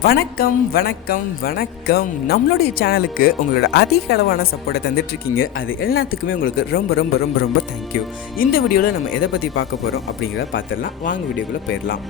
வணக்கம் வணக்கம் வணக்கம். நம்மளுடைய சேனலுக்கு உங்களோட அதிக அளவான சப்போர்ட்டை தந்துட்டுருக்கீங்க. அது எல்லாத்துக்குமே உங்களுக்கு ரொம்ப ரொம்ப ரொம்ப ரொம்ப தேங்க்யூ. இந்த வீடியோவில் நம்ம எதை பற்றி பார்க்க போகிறோம் அப்படிங்கிறத பார்த்துடலாம். வாங்க வீடியோக்குள்ளே போயிடலாம்.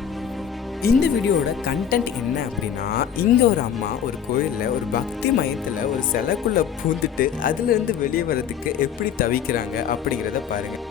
இந்த வீடியோவோட கண்டென்ட் என்ன அப்படின்னா, இங்கே ஒரு அம்மா ஒரு கோயிலில் ஒரு பக்தி மையத்தில் ஒரு சிலைக்குள்ளே பூந்துட்டு அதுலேருந்து வெளியே வர்றதுக்கு எப்படி தவிக்கிறாங்க அப்படிங்கிறத பாருங்கள்.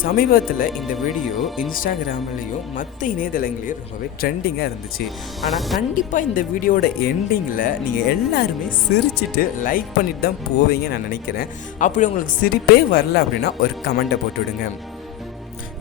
சமீபத்தில் இந்த வீடியோ இன்ஸ்டாகிராம்லேயும் மற்ற இணையதளங்களையும் ரொம்பவே ட்ரெண்டிங்காக இருந்துச்சு. ஆனால் கண்டிப்பாக இந்த வீடியோட எண்டிங்கில் நீங்கள் எல்லாருமே சிரிச்சிட்டு லைக் பண்ணிட்டு தான் போவீங்கன்னு நான் நினைக்கிறேன். அப்படி உங்களுக்கு சிரிப்பே வரல அப்படின்னா ஒரு கமெண்ட்டை போட்டு விடுங்க.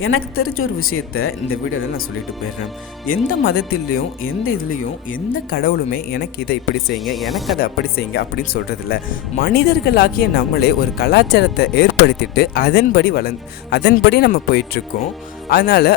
எனக்கு தெரிஞ்ச ஒரு விஷயத்த இந்த வீடியோவில் நான் சொல்லிட்டு போயிடுறேன். எந்த மதத்திலையும் எந்த இதுலேயும் எந்த கடவுளுமே எனக்கு இதை இப்படி செய்யுங்க, எனக்கு அதை அப்படி செய்யுங்க அப்படின்னு சொல்கிறதில்ல. மனிதர்களாகிய நம்மளே ஒரு கலாச்சாரத்தை ஏற்படுத்திட்டு அதன்படி நம்ம போயிட்டுருக்கோம். அதனால்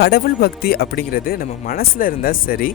கடவுள் பக்தி அப்படிங்கிறது நம்ம மனசில் இருந்தால் சரி,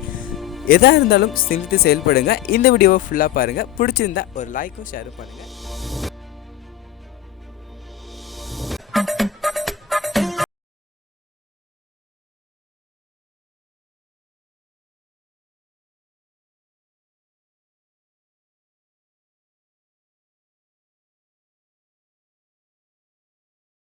எதாக இருந்தாலும் சிந்தித்து செயல்படுங்க. இந்த வீடியோவை ஃபுல்லாக பாருங்கள். பிடிச்சிருந்தா ஒரு லைக்கும் ஷேரும் பண்ணுங்கள்.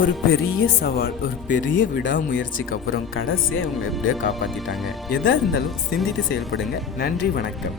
ஒரு பெரிய சவால், ஒரு பெரிய விடாமுயற்சிக்கு அப்புறம் கடைசியாக இவங்களை எப்படியோ காப்பாற்றிட்டாங்க. எதாக இருந்தாலும் சிந்தித்து செயல்படுங்க. நன்றி, வணக்கம்.